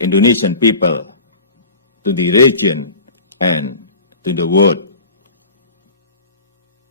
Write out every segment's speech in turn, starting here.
Indonesian people, to the region, and to the world.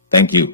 Thank you.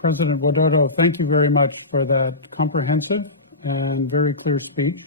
President Widodo, thank you very much for that comprehensive and very clear speech.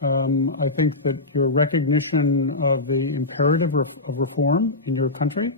I think that your recognition of the imperative of reform in your country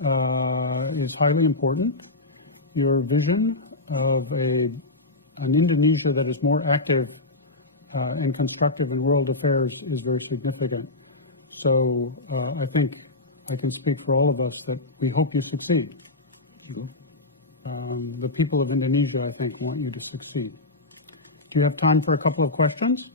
is highly important. Your vision of an Indonesia that is more active and constructive in world affairs is very significant. So I think I can speak for all of us that we hope you succeed. The people of Indonesia, I think, want you to succeed. Do you have time for a couple of questions?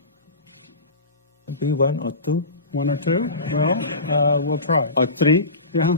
Maybe one or two. One or two? Well, we'll try. Or three. Yeah.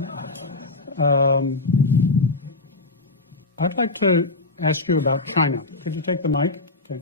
I'd like to ask you about China. Could you take the mic? Okay.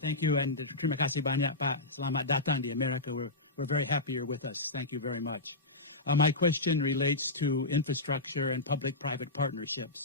Thank you, and terima kasih banyak, Pak. Selamat datang di Amerika. We're very happy you're with us. Thank you very much. My question relates to infrastructure and public-private partnerships.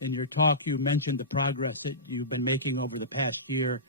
In your talk, you mentioned the progress that you've been making over the past year,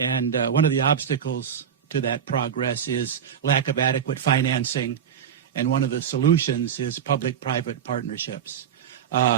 and one of the obstacles to that progress is lack of adequate financing, and one of the solutions is public-private partnerships.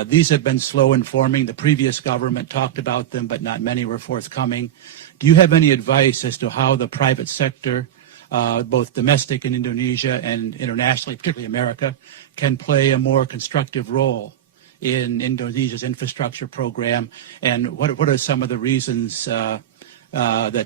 These have been slow in forming. The previous government talked about them, but not many were forthcoming. Do you have any advice as to how the private sector, both domestic in Indonesia and internationally, particularly America, can play a more constructive role in Indonesia's infrastructure program? And what are some of the reasons that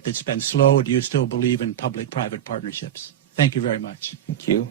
it's been slow? Do you still believe in public-private partnerships? Thank you very much. Thank you.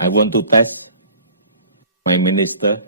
I want to test my minister.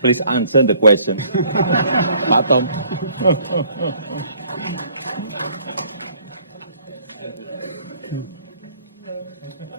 Please answer the question. Pak Tom.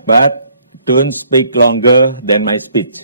But don't speak longer than my speech.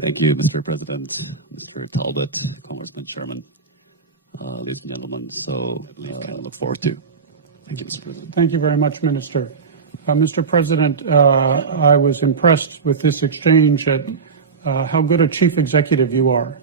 Thank you, Mr. President, Mr. Talbot, Congressman Sherman, ladies and gentlemen. So I look forward to. Thank you, Mr. President. Thank you very much, Minister. Mr. President, I was impressed with this exchange at how good a chief executive you are.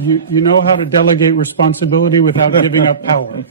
You know how to delegate responsibility without giving up power.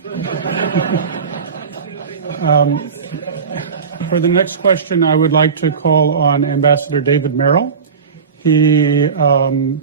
For the next question, I would like to call on Ambassador David Merrill. He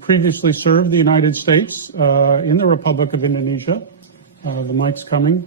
previously served the United States in the Republic of Indonesia. The mic's coming.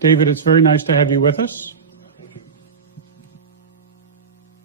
David, it's very nice to have you with us.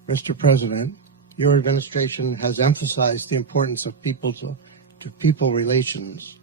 Mr. President, your administration has emphasized the importance of people-to-people relations,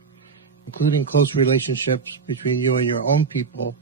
including close relationships between you and your own people,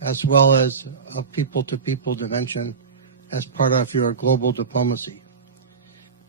as well as a people-to-people dimension as part of your global diplomacy.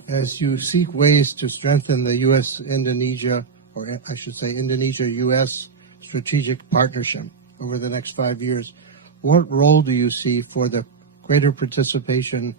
As you seek ways to strengthen the U.S.-Indonesia, or I should say Indonesia-U.S. strategic partnership over the next 5 years, what role do you see for the greater participation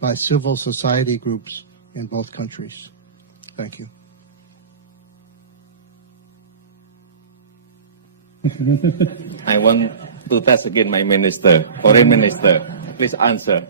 by civil society groups in both countries? Thank you. I want to test again my minister, foreign minister. Please answer.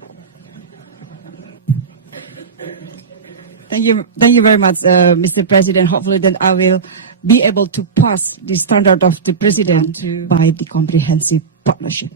Thank you very much, Mr. President. Hopefully that I will be able to pass the standard of the President by the comprehensive partnership.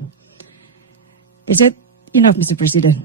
Is it enough, Mr. President?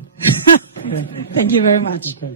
Okay. Thank you very much. Okay.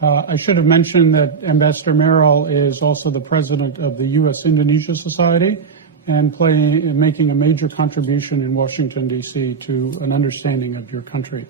I should have mentioned that Ambassador Merrill is also the president of the U.S.-Indonesia Society and making a major contribution in Washington, D.C. to an understanding of your country.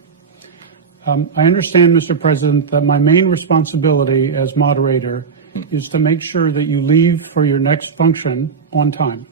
I understand, Mr. President, that my main responsibility as moderator is to make sure that you leave for your next function on time.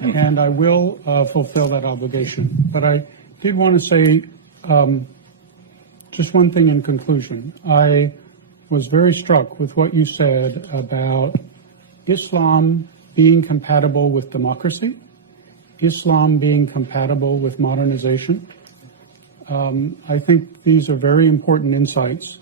And I will fulfill that obligation. But I did want to say just one thing in conclusion. I was very struck with what you said about Islam being compatible with democracy, Islam being compatible with modernization. I think these are very important insights,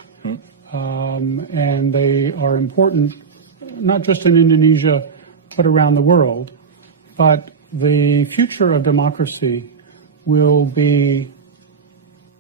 and they are important not just in Indonesia, but around the world. But the future of democracy will be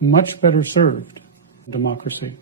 much better served democracy.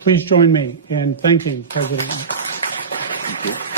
Please join me in thanking President. Thank you.